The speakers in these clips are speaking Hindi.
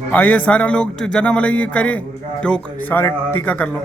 आइए सारा लोग जन्म वाले ये करे टोक सारे टीका कर लो।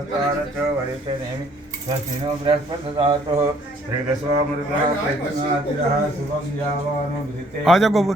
आ जाओ गोबर।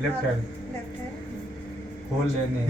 लेफ्ट हैंड खोल लेने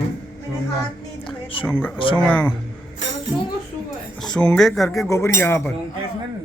सूंगे करके गोबर यहाँ पर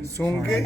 सूंगे।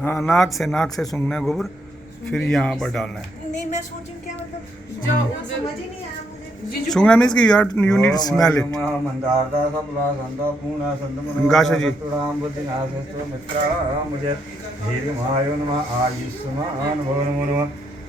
हाँ नाक से सूंघना है गोबर, फिर यहाँ पर डालना है। नहीं मैं सोच रही क्या मतलब समझ ही नहीं आया मुझे। सूंघना मीन्स कि यू नीड स्मेल इट। गाशा जी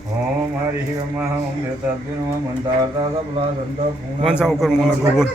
ओम हरि ओम देवताभ्यो नमः मंदारदा सबला संतो वंसा होकर मोला गोबर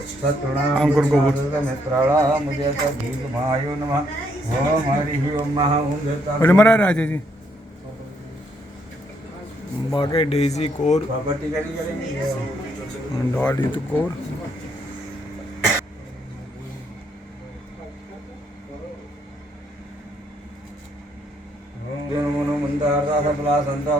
अंकुर गोबर मित्राला मुझे तद्भीमायो नमः ओम हरि ओम देवता बोले मरा राजा जी बागे डेजी कोर प्रॉपर्टी करेंगे डॉली तो कोर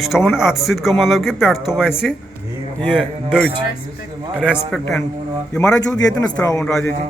स्टोन असित का मतलब कि पे तो वैसे ये दज रेस्पेक्ट एंड ये मारा चूत ये त्रावन राजा जी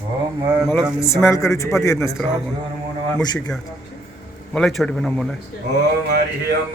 मतलब स्मेल करी चुपत ये त्रावन मुशी क्या मलाई छोटे बना मोला ओम हरि ओम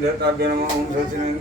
देवताभ्यो नमः ओम सचिन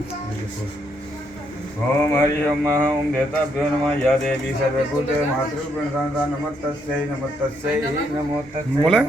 ओम हरि ओम देवताभ्यो नमः या देवी सर्वभूते मातृगुणसान्ता नमस्तस्यै नमस्तस्यै नमो तस्यै बोले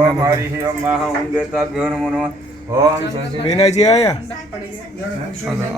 ओम हरि ओम देवताभ्यो नमो नमः ओम सचिन मीना जी आया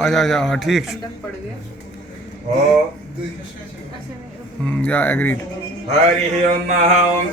आजा आजा हाँ ठीक या एग्रीड हरि ओम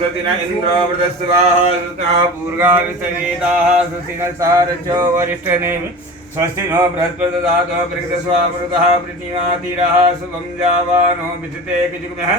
सतिन इंद्रो वृतस्वाहा पूर्गा विसनीताः सुसिन सारचो वरिष्ठनेमि स्वस्ति नो बृहस्पतिर्दधातु बृहस्पतिस्वामृतः प्रतिमातिरः शुभं जावानो विदिते किजुगमः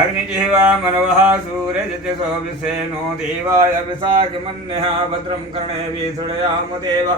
अग्निजिह्वा मनवः सूर्यजत्यसो विसेनो देवाय विशाखमन्यः भद्रं कर्णेभिः शृणुयाम देव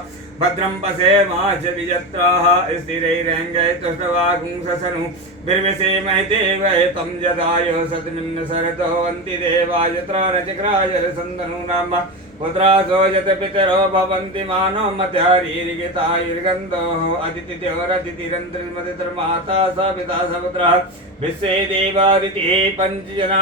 भद्रं पश्येमाच विजत्राः स्थिरैरङ्गैः तुष्टवागुंससनु बिर्विषेमहि देवैतं जदायो सतमिन्न शरतो अन्ति देवाय त्राणचक्राय सन्दनु नाम पुत्रासो यत पितरो भवन्ति मानो मध्यारीर्गितायुर्गन्धो अदितिरन्त्रिमतिर्माता स पिता स पुत्रः विश्वे देवादितिः पञ्चजना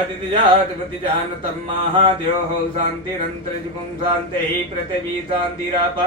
अतिथिजातिपति जानतं महाद्योः शान्तिरन्त्रिजुगुं शान्तिः पृथिवी शान्तिराप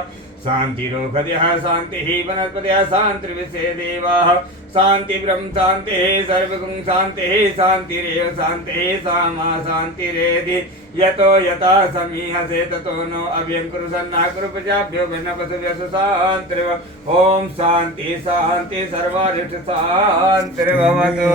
शान्तिरोगद्यः शान्तिः वनस्पतयः शान्तिर्विश्वे देवाः शान्ति ब्रह्म शान्तिः सर्वगुं शान्तिः शान्तिरेव शान्तिः सामा शान्तिरेधि यतो यथा समीहसे ततो नो अभ्यं कुरु सन्ना कुरु प्रजाभ्यो भिन्नपशुभ्यः शान्तिर्व ओम शान्ति शान्ति सर्वारिष्ट शान्तिर्भवतु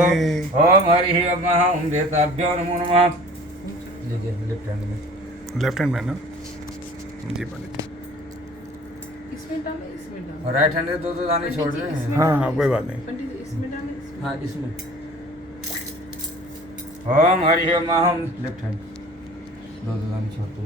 ओम हरि ओम देवताभ्यो नमो नमः। लीजिए लेफ्ट हैंड में ना जी पंडित जी इसमें डालें राइट हैंड से दो दाने छोड़ दें। हाँ हाँ कोई बात नहीं पंडित जी इसमें डालें हाँ इसमें ओम हरि ओम लेफ्ट हैंड दो दाने छोड़ दो।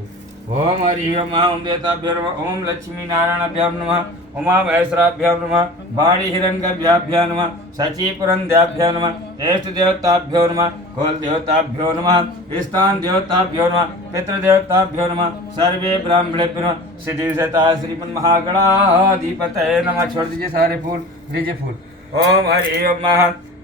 ओम हरि ओम देवताभ्यो नमः ओम लक्ष्मी नारायणाभ्यां नमः उमा वैश्राभ्यां नमः वाणी हिरण्यगर्भाभ्यां नमः शचीपुरन्द्याभ्यां नमः इष्ट देवताभ्यो नमः कुल देवताभ्यो नमः स्थान देवताभ्यो नमः पितृदेवताभ्यो नमः सर्वे ब्राह्मणेभ्यो नमः सिद्धि सता श्रीमन् महागणाधिपतये नमः। छोड़ दीजिए सारे फूल, लीजिए फूल। ओम हरि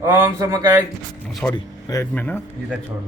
ओम समुकाय सॉरी राइट में ना इधर छोड़ दो।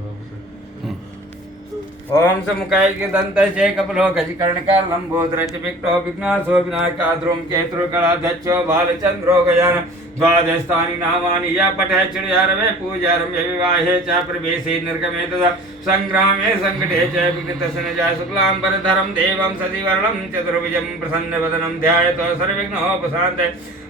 ओम समुकाय के दंत जय कपलो गजकर्णकार लंबोदर विक्टो विघ्नासो विनायका ध्रुम केतुर गणाध्यक्षो बालचंद्रो गजान द्वादशस्थानि नामानि या पठे चिड़यारवे पूजारम्भे विवाहे च प्रवेशे निर्गमे तथा संग्रामे संकटे च विघ्नतस्य जय शुक्लांबरधरं देवं सदिवर्णं चतुर्भुजं प्रसन्नवदनं ध्यायतो सर्वविघ्नोपशान्ते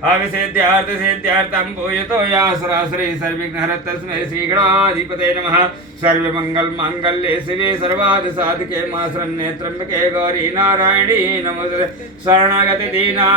अविषेद्यार्थ सिद्ध्यार्थं पूजतो यासुरासुरे सर्वविघ्नहर तस्मै श्रीगणाधिपते नमः। सर्वमंगल मांगल्ये शिवे सर्वार्थ साधके मां शरण्ये त्र्यंबके गौरी नारायणी नमोस्तुते शरणागति दीना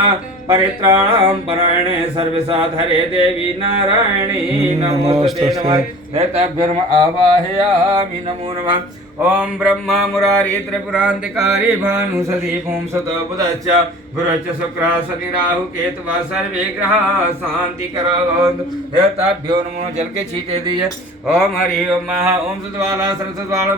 परित्राणां परायणे सर्वसाधरे देवी नारायणी नमोस्तुते नमः। देवताभ्यो नमः आवाहयामि नमो नमः। ओम ब्रह्मा मुरारी त्रिपुरांतिकारी भानु सती पुंसतो बुधश्च गुरुश्च शुक्रः शनि राहु केतुः सर्वे ग्रहाः शांति करो। देवताभ्यो नमो। जल के छींटे दीजिए। ओम हरि ओम महा ओम सुद्वाला सरस्वद्वाला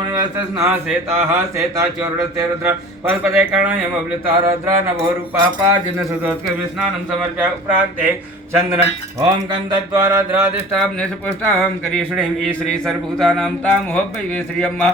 मणिवस्त्रस्नाः सेताः सेता चोरडस्ते रुद्र पदपदे कर्णयम अवलितारद्रा नभो रूपः पाजिन सुदोत्कर्म स्नानं समर्प्य उपरान्ते चन्दनम् ओम गन्धद्वारा द्रादिष्टां निष्पुष्टां करीषणीं ईश्री सर्वभूतानां तां होब्बैवे श्री अम्मा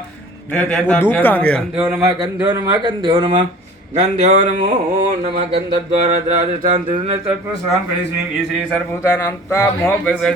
वो धूप कहाँ गया? गन्ध्यो नमः गन्ध्यो नमः गन्ध्यो नमः गन्ध्यो नमो नमः गन्धद्वारा द्रादिष्टां तिरुनेत्रपुष्पां करीषणीं श्री सर्वभूतानां तां होब्बैवे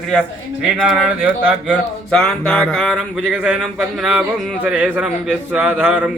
श्रीनारायण देवताभ्यो शान्ताकारं भुजगशयनं पद्मनाभं सुरेशनं विश्वाधारं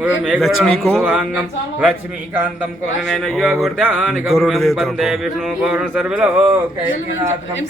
लक्ष्मी को लक्ष्मीकान्तं कोणनेन योगवर्ध्यानिकं वन्दे विष्णु पौर्ण सर्वलोकैकनाथम्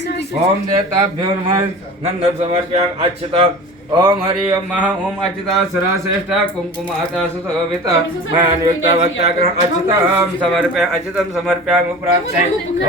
ओम देवताभ्यो नमः गन्धं समर्पयामि अक्षता ओम हरि ओम महा ओम अच्युता सुरा श्रेष्ठ कुंकुमाता सुशोभिता मानयुक्ता भक्ताग्रह अच्युतं समर्पयामि अच्युतं समर्पयामि उपरान्ते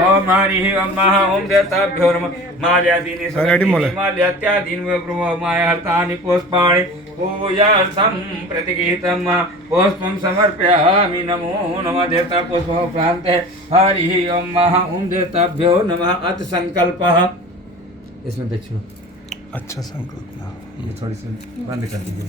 ओम हरि ओम महा ओम देवताभ्यो नमः माल्यादीनि माल्यात्यादीनि प्रभो मायाहर्तानि पुष्पाणि पूजार्थं प्रतिगीतं पुष्पं समर्पयामि नमो नमः देवता पुष्पोपरान्ते हरि ओम महा ओम देवताभ्यो नमः अथ संकल्पः इसमें दक्षिण अच्छा संकल्प। ये थोड़ी सी बंद कर दीजिए।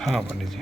हाँ पंडित जी।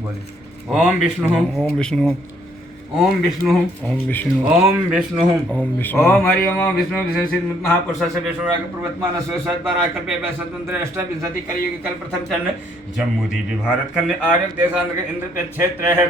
बोलिए ओम विष्णु ओम विष्णु ओम विष्णु ओम विष्णु ओम विष्णु ओम विष्णु ओम हरि ओम विष्णु विशेषित महापुरुष से विष्णुराग प्रवर्तमान स्वयं कल्पे स्वतंत्र अष्टाविंशति कलयुग कल प्रथम चरण जम्मू द्वीप भारत खंड आर्य देशांतर इंद्र पे क्षेत्र है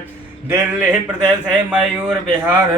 दिल्ली प्रदेश है मयूर बिहार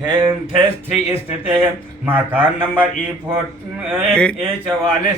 फेज 3 स्थित है मकान नंबर E44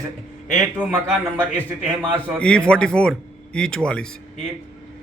A2 मकान नंबर स्थित है मासो E44 E44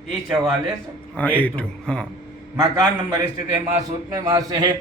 E44 हाँ A2 हाँ मकान नंबर स्थित है मासूत में मास है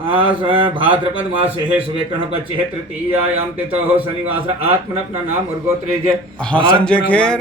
भाद्रपद मास है सुवेकर्ण पक्ष है तृतीयायाम तिथो हो शनिवासर आत्मन अपना नाम और गोत्र जे हाँ संजय खेर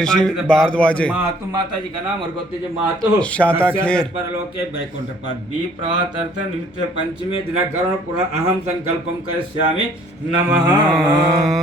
ऋषि भारद्वाज मातु माता जी का नाम और गोत्र जे मातु शाता खेर परलोके वैकुंठ पद विप्रात अर्थ निमित्त पंचमे दिन गरुण पुराण अहम संकल्पम करिष्यामि नमः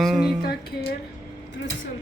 सुनीता खेर त्रिशूल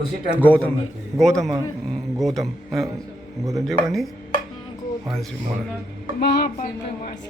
उसी टाइम गौतम गौतम गौतम गौतम जी बनी हाँ जी महापात्रवासी